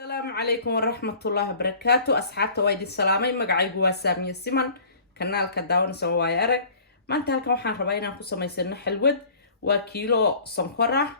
السلام عليكم ورحمة الله وبركاته. أصحابته وايد السلامي مقعيقوا واسامي السمن كنال كداون سواي أرق ما انت هالكم حان رباينا كوسا ميسرنا حلود وكيلو صنفرة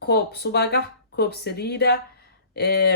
كوب صباقة كوب سريدة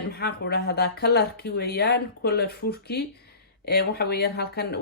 محان كولا هذا كلر كيويان كلر فوركي وحويان هالكن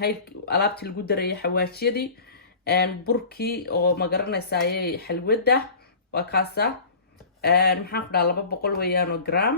هاي ألابتي القدرية حواشيدي بركي ومقرنا سايي حلودة وكاسة maxaan ku dhahaa 200 weeyaan oo gram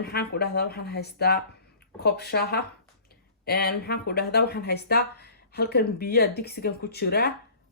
maxaan ku dhahdaa waxaan haystaa koob shaaha maxaan ku dhahdaa waxaan haystaa halkan biyo digsigan ku jira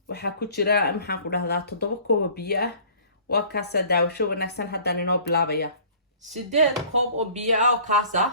waxa ku jira maxaan ku dhahdaa 7 koob biyo ah waa kaas daawasho wanaagsan haddaan inoo bilaabaya 8 koob oo biyo ah oo kaas ah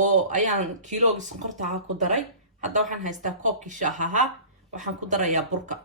oo ayaan kiilooga sonkorta ku daray hadda waxaan haystaa koobkii shaaha waxaan ku darayaa burka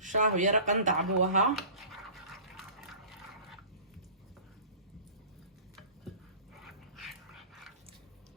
شاهو يرى قندع بوها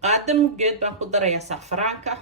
قادم قيد بان قدر يا سعفرانكا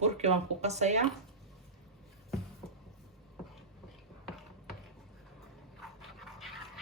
بركي وان قصيا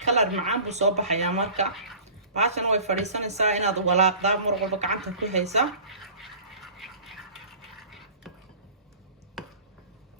كلر معان بصوبة يا مركا باشن way fadhiisanaysaa inaad walaaqdaa mar walba gacanta ku haysa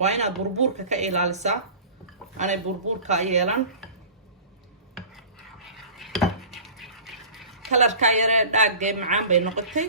waa inaad burburka ka ilaalisaa anay burburka yeelan kalarka yare dhaagay macaan bay noqotay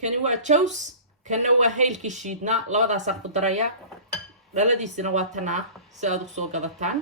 kani waa jaws kana waa heelkii shiidna labadaas aan ku daraya dhaladiisina waa tanaa si aad u soo gadataan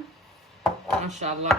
insha Allah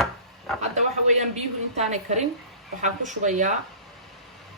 hadda waxa weeyaan biyuhu intaanay karin waxaan ku shubayaa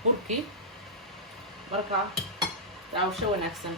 burkii marka daawasho wanaagsan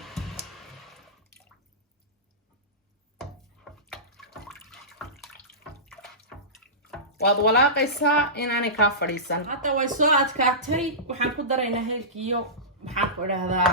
waad walaaqaysaa inaanay kaa fadhiisan hadda way soo adkaatay waxaan ku daraynaa heelkiiyo maxaan ku dhahdaa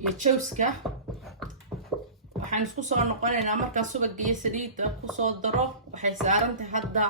iyo jawska waxaan isku soo noqonaynaa markaan subaga iyo saliidda ku soo daro waxay saarantahay hadda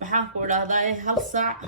maxaan ku dhahdaa 1 saac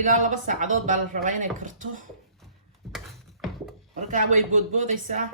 ilaa 2 saacadood baa la rabaa inay karto markaa way boodboodaysaa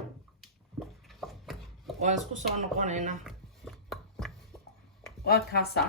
waan isku soo noqonaynaa waa kaasa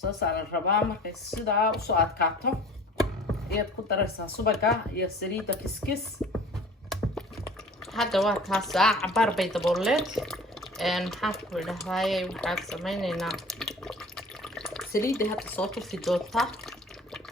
soo saaran rabaa markay sidaa u soo adkaato ayaad ku daraysaa subaga iyo saliidda kiskis hadda waa kaasa cabaar bay dabooleed maxaan ku dhahaayay waxaan samaynaynaa saliidda hadda soo tufi doonta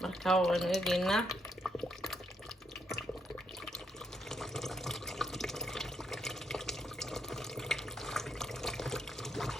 markaa waan eegaynaa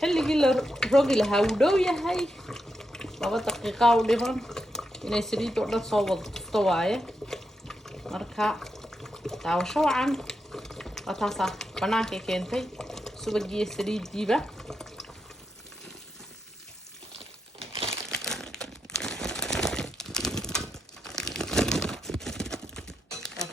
xilligii la rogi lahaa wuu dhow yahay 2 daqiiqo u dhiman inay saliidda oo dhan soo wada tufto waaye marka daawasho wacan waa taasa banaanka keentay subagiyo saliiddiiba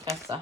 kaasa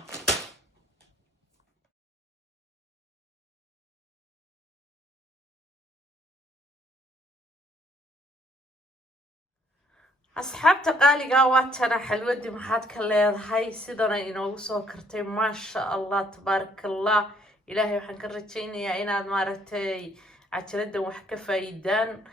أصحابتا قاليقا واتنا حلودي محاد كالليض هاي سيدنا إنو سو كرتي ما شاء الله تبارك الله إلهي وحن كرتيني يا إناد مارتي عجلدا وحكا فايدان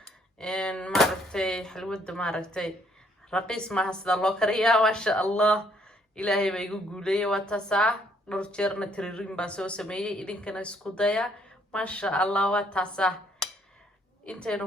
مارتي حلود مارتي رقيس ما هسدا الله كريا ما شاء الله إلهي بيقو قولي واتسا نورجيرنا تريرين باسو سميي إذن كان اسكو دايا ما شاء الله واتسا intaynu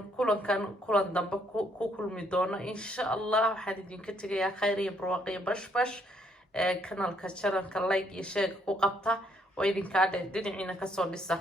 kulan dambe ku kulmi doono insha Allah waxaan idinka tagayaa khayr iyo barwaaqo iyo bashbash kanalka channelka like iyo share ku qabta oo idinka dhinaciina ka soo dhisa